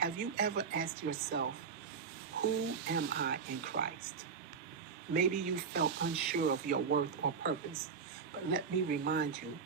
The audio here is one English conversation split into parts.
Have you ever asked yourself, who am I in Christ? Maybe you felt unsure of your worth or purpose, but let me remind you,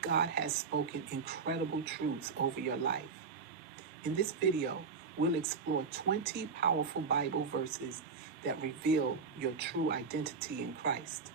God has spoken incredible truths over your life. In this video, we'll explore 20 powerful Bible verses that reveal your true identity in Christ.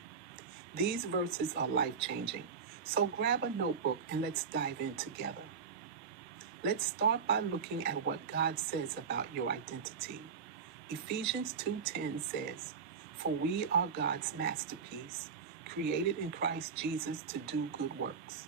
These verses are life-changing, so grab a notebook and let's dive in together. Let's start by looking at what God says about your identity. Ephesians 2:10 says, "For we are God's masterpiece, created in Christ Jesus to do good works."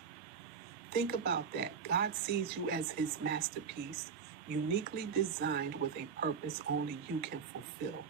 Think about that. God sees you as his masterpiece, uniquely designed with a purpose only you can fulfill.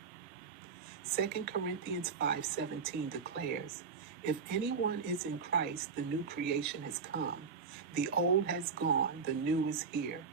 2 Corinthians 5:17 declares, "If anyone is in Christ, the new creation has come. The old has gone, the new is here."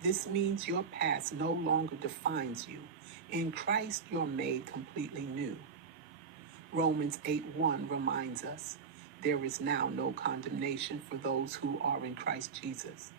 This means your past no longer defines you. In Christ, you're made completely new. Romans 8:1 reminds us, "There is now no condemnation for those who are in Christ Jesus."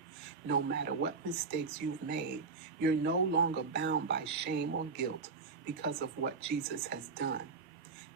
No matter what mistakes you've made, you're no longer bound by shame or guilt because of what Jesus has done.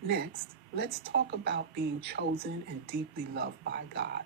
Next, let's talk about being chosen and deeply loved by God.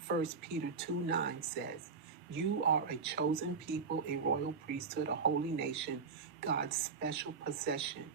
1 Peter 2:9 says, "You are a chosen people, a royal priesthood, a holy nation, God's special possession."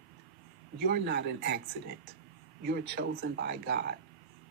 You're not an accident. You're chosen by God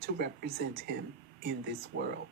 to represent him in this world.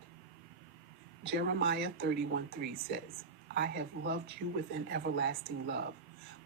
Jeremiah 31:3 says, "I have loved you with an everlasting love.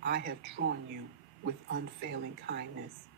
I have drawn you with unfailing kindness."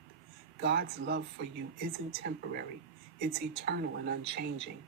God's love for you isn't temporary. It's eternal and unchanging.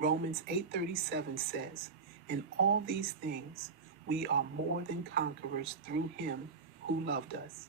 Romans 8:37 says, "In all these things, we are more than conquerors through him who loved us."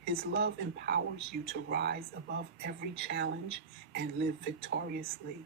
His love empowers you to rise above every challenge and live victoriously.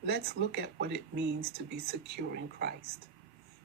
Let's look at what it means to be secure in Christ.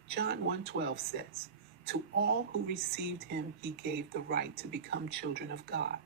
John 1:12 says, "To all who received him, he gave the right to become children of God."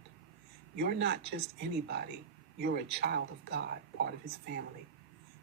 You're not just anybody. You're a child of God, part of his family.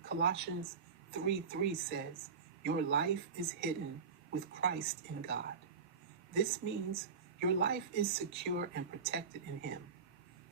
Colossians 3:3 says, "Your life is hidden with Christ in God." This means your life is secure and protected in him.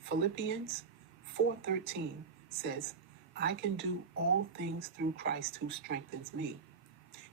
Philippians 4:13 says, "I can do all things through Christ who strengthens me."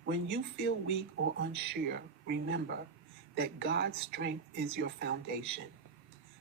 When you feel weak or unsure, remember that God's strength is your foundation.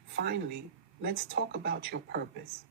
Finally, let's talk about your purpose.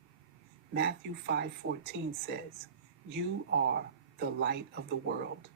Matthew 5:14 says, "You are the light of the world."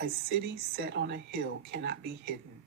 A city set on a hill cannot be hidden.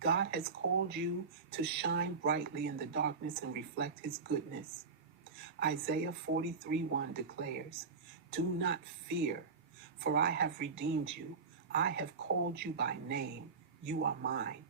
God has called you to shine brightly in the darkness and reflect his goodness. Isaiah 43:1 declares, "Do not fear, for I have redeemed you. I have called you by name. You are mine."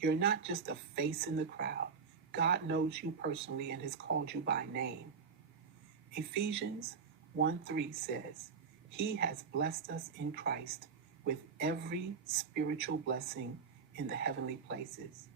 You're not just a face in the crowd. God knows you personally and has called you by name. Ephesians 1:3 says, "He has blessed us in Christ with every spiritual blessing in the heavenly places."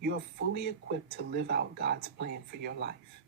You're fully equipped to live out God's plan for your life.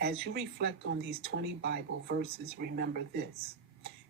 As you reflect on these 20 Bible verses, remember this: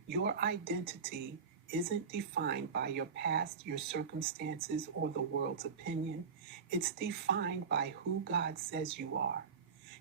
your identity isn't defined by your past, your circumstances, or the world's opinion. It's defined by who God says you are.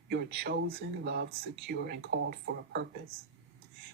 You're chosen, loved, secure, and called for a purpose.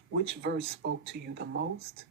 Which verse spoke to you the most?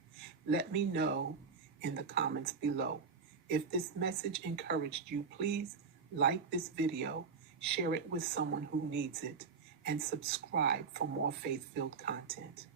Let me know in the comments below. If this message encouraged you, please like this video, share it with someone who needs it, and subscribe for more faith-filled content.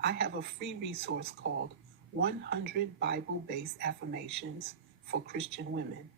I have a free resource called 100 Bible-Based Affirmations for Christian Women,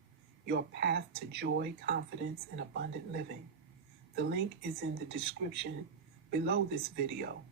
Your Path to Joy, Confidence, and Abundant Living. The link is in the description below this video.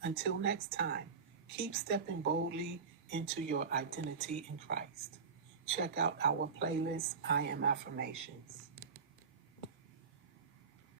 Until next time, keep stepping boldly into your identity in Christ. Check out our playlist, I Am Affirmations.